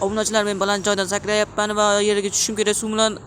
Obunachilar, men baland joydan sakrayapman va yerga tushishim kerak. Suv bilan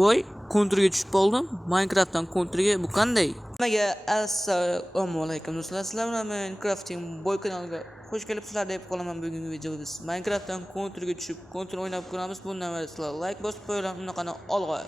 voy, konturga tushib qoldim. Minecraftdan konturga bu qanday? Hammaga assalomu alaykum do'stlar. Sizlar bilan Minecrafting boy kanaliga xush kelibsizlar deb qolaman. Bugungi videoda biz Minecraftdan konturga tushib, kontur o'ynab ko'ramiz. Bundan avval sizlar like bosib qo'yinglar, bunaqani olg'a.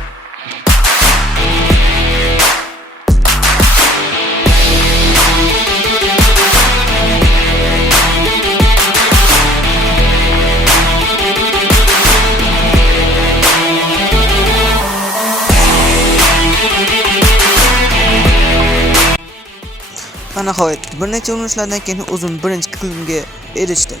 Nihoyat bir necha urinishlardan keyin o'zim birinchi iqlimga erishdim.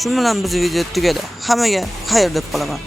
Shu bilan biz video tugadi. Hammaga xayr deb qolaman.